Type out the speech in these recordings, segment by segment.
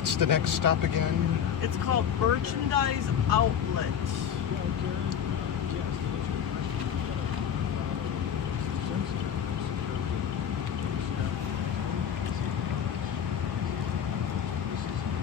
What's the next stop again? It's called Merchandise Outlet.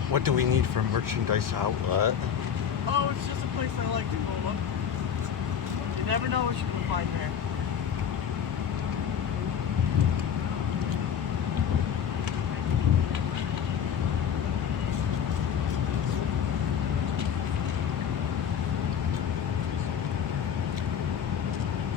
What do we need from Merchandise Outlet? Oh, it's just a place I like to go look. You never know what you can find there.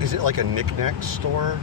Is it like a knick-knack store?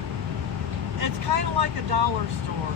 It's kind of like a dollar store.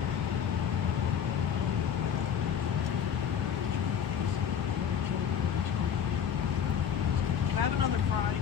Can I have another fry?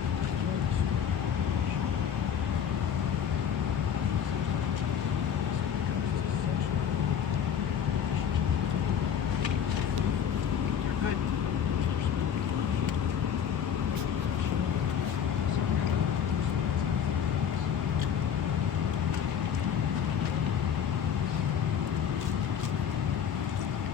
You're good.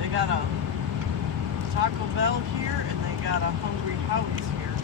They got a Taco Bell here, and they got a Hungry Howie's here.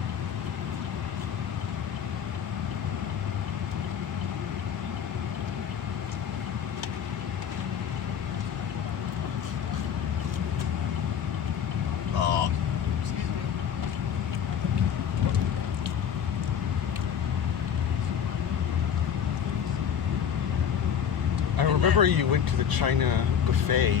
I remember you went to the China buffet.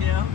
Yeah.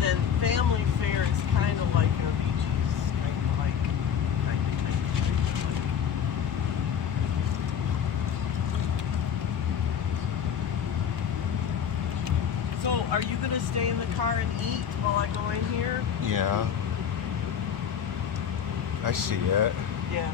Then family fare is kind of like a VG's, kind of like. So, are you gonna stay in the car and eat while I go in here? Yeah. I see it. Yeah,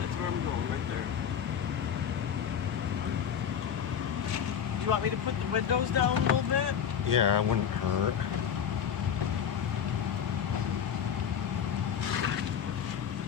that's where I'm going, right there. Do you want me to put the windows down a little bit? Yeah, it wouldn't hurt.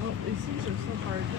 Oh, these things are so hard to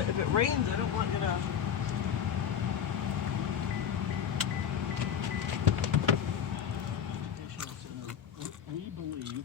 do. If it rains, I don't want you to... We believe,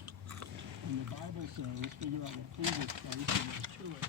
and the Bible says, figure out what food is Christ and what's to it.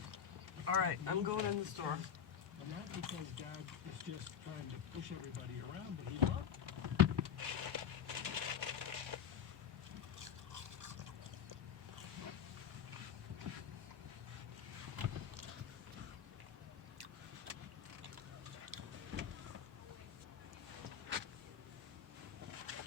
All right, I'm going in the store. And not because God is just trying to push everybody around, but He loves them.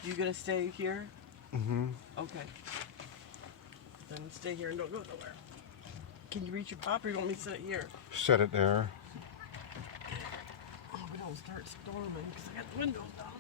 You gonna stay here? Mm-hmm. Okay. Then stay here and don't go nowhere. Can you reach your pop or you want me to sit here? Set it there. Oh, but don't start storming because I got the windows down.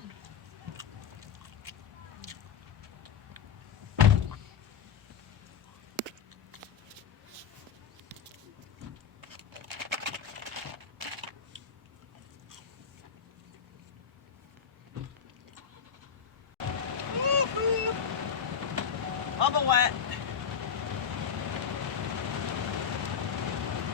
Bubble wet.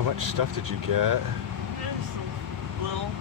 How much stuff did you get? Just a little,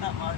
not much.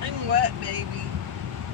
I'm wet, baby.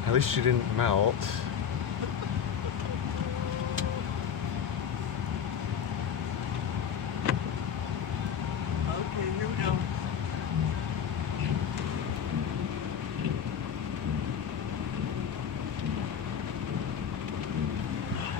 At least you didn't melt. Okay, here we go.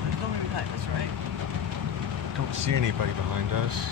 There's nobody behind us, right? Don't see anybody behind us.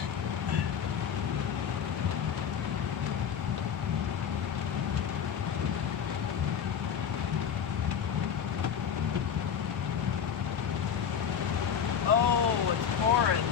Oh, it's pouring.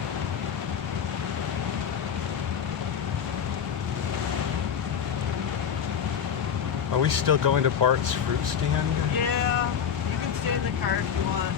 Are we still going to Bart's fruit stand? Yeah, you can stay in the car if you want.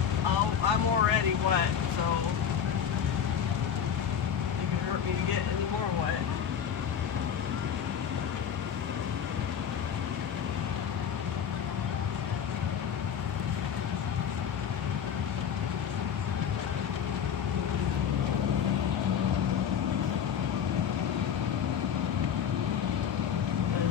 I'm already wet.